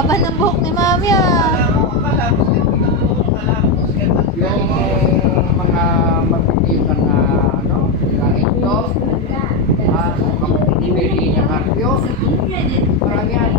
Haba ng buhok ni Mami ah. Yung mga mapitisan na ano, sila ito, kapatid ni Mary niya Carpio, marami yan.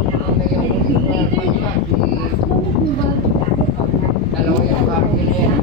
Dalawa yung Carpio na yan.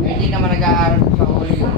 Hindi naman nag-aaral sa huli yun.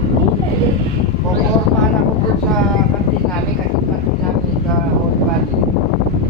Pupormahan ako dun sa kantin namin, kasi kantin namin sa Holy Valley.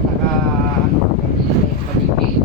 Saka, ano, kantin sa paligid.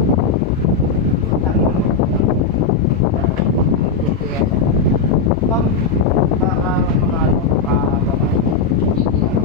Ma'am, mga ano, pagabay. Hindi ano.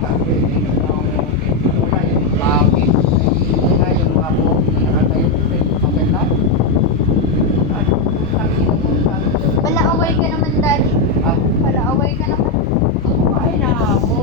Sabi, wala yung lagi. Wala yung mga buhok na nakatayo doon eh. Maganda. Palaaway ka naman, Daddy. Ah, Palaaway ka naman. ay na ako.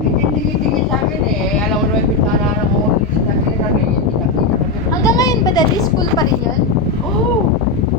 Tingin-tingin sa akin eh. Alam mo naman yung bintana ng mo. Sa akin kami, kita-kita kami. Hanggang ngayon ba, Daddy? School pa rin yun? Oo.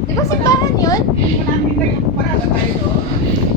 Di ba simbahan yun? Marami kayo para sa tayo.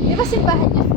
Di ba simbahan yun?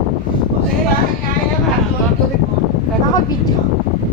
Naka-video.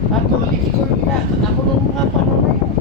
Catholic school na. Ako nung mga panahon na yun.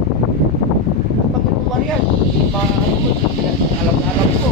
At Panginoong Maria, hindi pa alam na alam ko.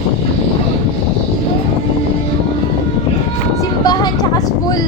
Simbahan tsaka school.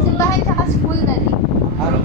Simbahan tsaka school, Daddy. Ang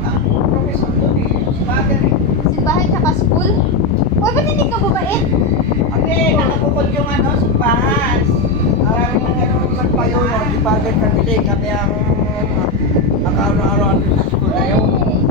professor doon eh. Si Father eh. Simbahan tsaka school? O, ba't hindi ka bumait? Hindi, nakabukod yung ano, simbahan. Ang nagpayo na si Father Camille, kami ang nakaano-ano sa school na yun.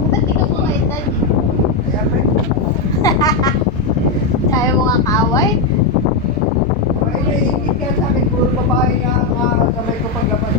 Ba't di ka bumait, Daddy? Siyempre, Kaya mo nga kaaway? ay naiingit ka sa akin, puro babae nga ang sabay ko paglabas.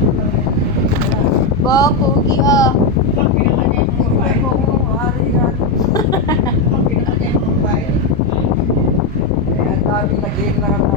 Ba, pogi ah. Sabay ko, hari na. Kaya ang dami nag-iing na kami.